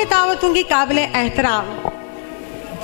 मैं दावत दूंगी काबिल एहतराम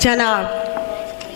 जनाब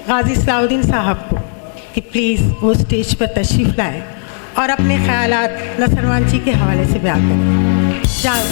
गाजी सलाउद्दीन साहब को कि प्लीज़ वो स्टेज पर तशरीफ़ लाएं और अपने ख्यालात नसरवान जी के हवाले से बयान करें। जाओ।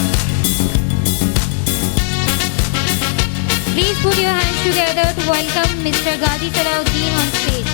Please put your hands together to welcome Mr. Ghazi Salahuddin on stage.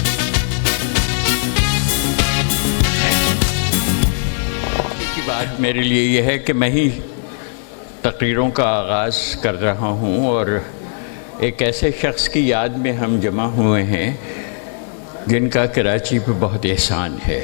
की बात मेरे लिए यह है कि मैं ही तकरीरों का आगाज़ कर रहा हूँ और एक ऐसे शख्स की याद में हम जमा हुए हैं जिनका कराची पे बहुत एहसान है।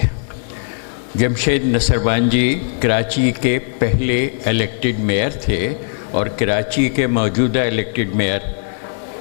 जमशेद नसरवान जी कराची के पहले इलेक्टेड मेयर थे और कराची के मौजूदा इलेक्टेड मेयर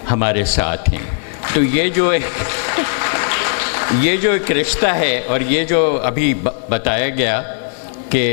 हमारे साथ हैं। तो ये जो एक रिश्ता है और ये जो अभी बताया गया कि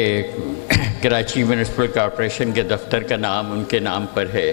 कराची म्यूनिसिपल कॉरपोरेशन के दफ्तर का नाम उनके नाम पर है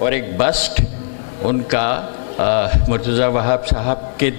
और एक बस्ट उनका मुर्तज़ा वहाब साहब के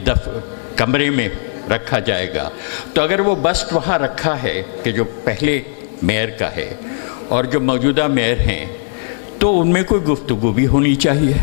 कमरे में रखा जाएगा। तो अगर वो बस्ट वहाँ रखा है कि जो पहले मेयर का है और जो मौजूदा मेयर हैं, तो उनमें कोई गुफ्तगू भी होनी चाहिए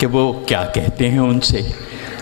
कि वो क्या कहते हैं उनसे।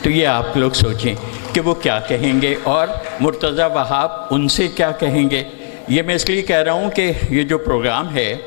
तो ये आप लोग सोचें कि वो क्या कहेंगे और मुर्तज़ा वहाब उनसे क्या कहेंगे। ये मैं इसलिए कह रहा हूँ कि ये जो प्रोग्राम है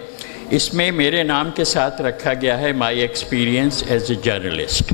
इसमें मेरे नाम के साथ रखा गया है my experience as a journalist.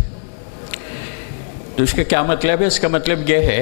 तो इसका क्या मतलब है? इसका मतलब ये है,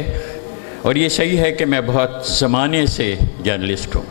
और ये सही है, कि मैं बहुत ज़माने से जर्नलिस्ट हूँ,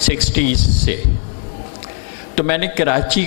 60s से। तो मैंने कराची,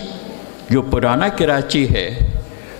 जो पुराना कराची है,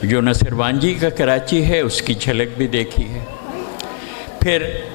जो नसरवान जी का कराची है, उसकी झलक भी देखी है। फिर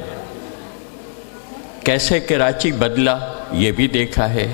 कैसे कराची बदला ये भी देखा है।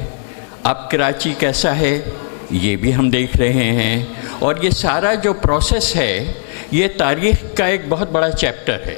अब कराची कैसा है ये भी हम देख रहे हैं। और ये सारा जो प्रोसेस है ये तारीख़ का एक बहुत बड़ा चैप्टर है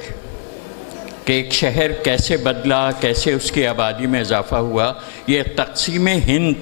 कि एक शहर कैसे बदला, कैसे उसकी आबादी में इजाफ़ा हुआ। ये तक़सीम हिंद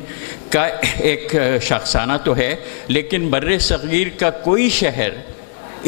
का एक शख्साना तो है, लेकिन बर्रे सग़ीर का कोई शहर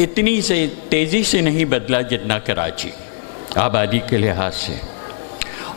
इतनी से तेज़ी से नहीं बदला जितना कराची, आबादी के लिहाज से।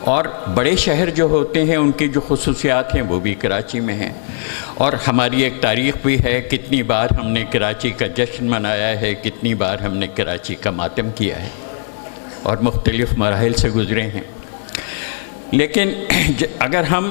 और बड़े शहर जो होते हैं उनकी जो खुसूसियात हैं वो भी कराची में हैं। और हमारी एक तारीख़ भी है, कितनी बार हमने कराची का जश्न मनाया है, कितनी बार हमने कराची का मातम किया है और मुख्तलिफ़ मराहिल से गुज़रे हैं। लेकिन अगर हम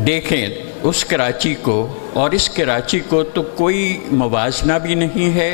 देखें उस कराची को और इस कराची को, तो कोई मुवाजना भी नहीं है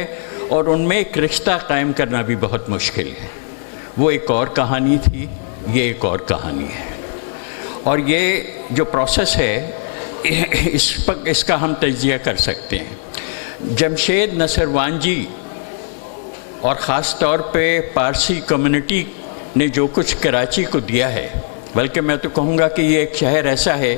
और उनमें एक रिश्ता कायम करना भी बहुत मुश्किल है। वो एक और कहानी थी, ये एक और कहानी है। और ये जो प्रोसेस है इसका हम तज्ज़िया कर सकते हैं। जमशेद नसरवान जी और ख़ास तौर पे पारसी कम्युनिटी ने जो कुछ कराची को दिया है, बल्कि मैं तो कहूँगा कि ये एक शहर ऐसा है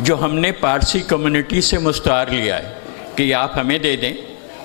जो हमने पारसी कम्युनिटी से मुस्तार लिया है कि आप हमें दे दें,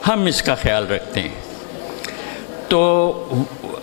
हम इसका ख्याल रखते हैं। तो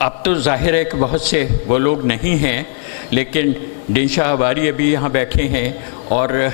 अब तो ज़ाहिर है कि बहुत से वो लोग नहीं हैं, लेकिन दिन शाह हवारी अभी यहाँ बैठे हैं और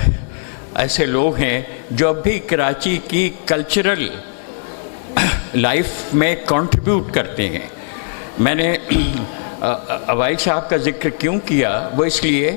ऐसे लोग हैं जो अब भी कराची की कल्चरल लाइफ में कंट्रीब्यूट करते हैं। मैंने अवाई साहब का ज़िक्र क्यों किया, वो इसलिए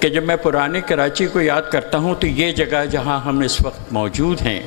कि जब मैं पुराने कराची को याद करता हूँ तो ये जगह जहाँ हम इस वक्त मौजूद हैं,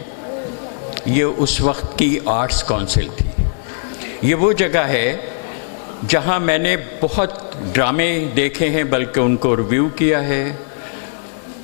ये उस वक्त की आर्ट्स काउंसिल थी। ये वो जगह है जहाँ मैंने बहुत ड्रामे देखे हैं, बल्कि उनको रिव्यू किया है।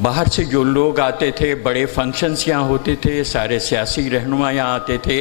बाहर से जो लोग आते थे, बड़े फंक्शंस यहाँ होते थे, सारे सियासी रहनुमा यहाँ आते थे।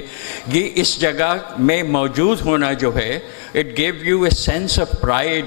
ये इस जगह में मौजूद होना जो है, it gave U A sense of pride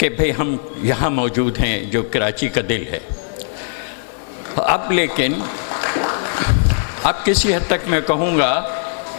कि भाई हम यहाँ मौजूद हैं, जो कराची का दिल है। अब लेकिन अब किसी हद तक मैं कहूँगा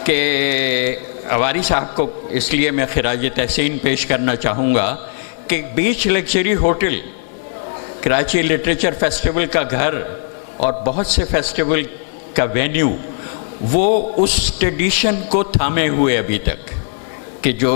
कि अवारी साहब को इसलिए मैं खिराज तहसीन पेश करना चाहूँगा कि beach luxury hotel, Karachi literature festival का घर और बहुत से फेस्टिवल का वेन्यू, वो उस ट्रेडिशन को थामे हुए अभी तक कि जो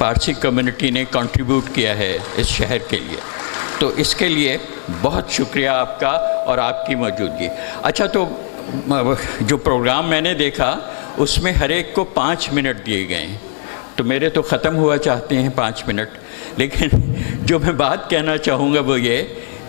पारसी कम्युनिटी ने कंट्रीब्यूट किया है इस शहर के लिए। तो इसके लिए बहुत शुक्रिया आपका और आपकी मौजूदगी। अच्छा, तो जो प्रोग्राम मैंने देखा उसमें हर एक को 5 मिनट दिए गए हैं, तो मेरे तो ख़त्म हुआ चाहते हैं 5 मिनट। लेकिन जो मैं बात कहना चाहूँगा वो ये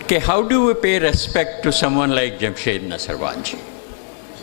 कि how do we pay respect to someone like Jamshed Nusserwan ji.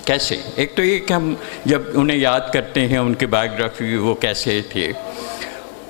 कैसे? एक तो ये कि हम जब उन्हें याद करते हैं, उनकी बायोग्राफी वो कैसे थे,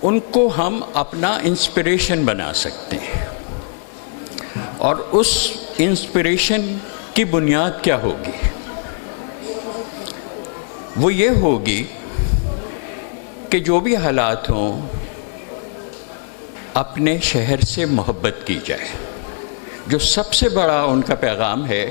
उनको हम अपना इंस्पिरेशन बना सकते हैं। और उस इंस्पिरेशन की बुनियाद क्या होगी? वो ये होगी कि जो भी हालात हों, अपने शहर से मोहब्बत की जाए। जो सबसे बड़ा उनका पैगाम है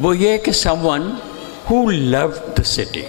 वो ये कि someone who loved the city,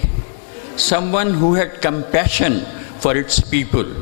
someone who had compassion for its people,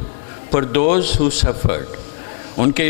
for those who suffered. उनके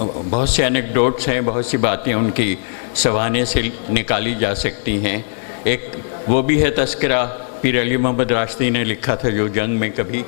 बहुत से एनेक्डोट्स हैं, बहुत सी बातें उनकी सवाने से निकाली जा सकती हैं। एक वो भी है तस्करा पीर अली मोहम्मद राशिदी ने लिखा था जो जंग में कभी,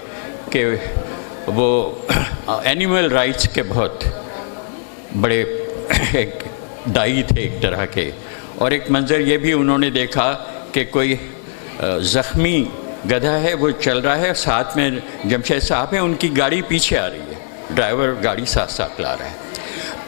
कि वो एनिमल राइट्स के बहुत बड़े एक दाई थे एक तरह के। और एक मंज़र ये भी उन्होंने देखा कि कोई ज़ख्मी गधा है, वो चल रहा है, साथ में जमशेद साहब हैं, उनकी गाड़ी पीछे आ रही है, ड्राइवर गाड़ी साथ साथ ला रहा है।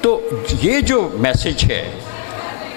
तो ये जो मैसेज है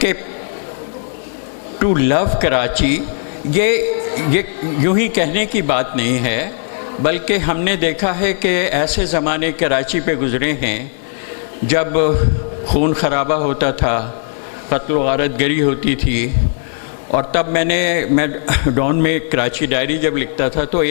कि टू लव कराची, ये यूं ही कहने की बात नहीं है, बल्कि हमने देखा है कि ऐसे ज़माने कराची पे गुज़रे हैं जब खून खराबा होता था, कत्ल व गारत गरी होती थी। और तब मैं डॉन में कराची डायरी जब लिखता था तो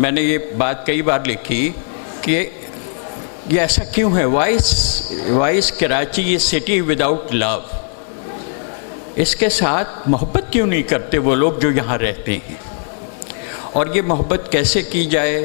मैंने ये बात कई बार लिखी कि ये ऐसा क्यों है? वाई इज़ कराची ये सिटी विदाउट लव? इसके साथ मोहब्बत क्यों नहीं करते वो लोग जो यहाँ रहते हैं? और ये मोहब्बत कैसे की जाए,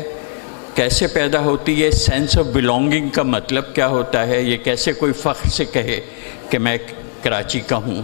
कैसे पैदा होती है? सेंस ऑफ बिलोंगिंग का मतलब क्या होता है? ये कैसे कोई फ़ख्र से कहे कि मैं कराची का हूँ,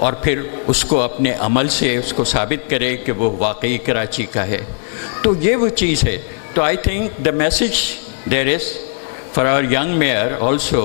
और फिर उसको अपने अमल से उसको साबित करे कि वो वाकई कराची का है? तो ये वो चीज़ है। तो I think the message there is for our young mayor also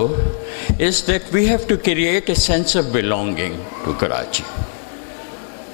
is that we have to create a sense of belonging to Karachi,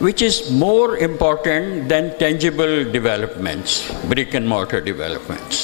which is more important than tangible developments, brick and mortar developments.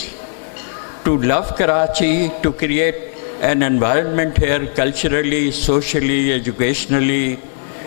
To love Karachi, to create an environment here culturally, socially, educationally,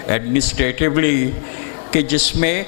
administratively, कि जिसमें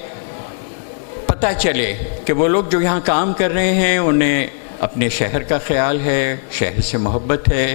पता चले कि वो लोग जो यहाँ काम कर रहे हैं उन्हें अपने शहर का ख्याल है, शहर से मोहब्बत है,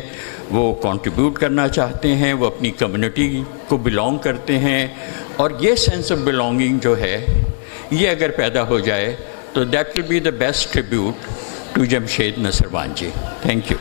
वो कंट्रीब्यूट करना चाहते हैं, वो अपनी कम्युनिटी को बिलोंग करते हैं। और ये सेंस ऑफ बिलोंगिंग जो है, ये अगर पैदा हो जाए तो that will be the best tribute to Jamshed Nusserwan ji. Thank you.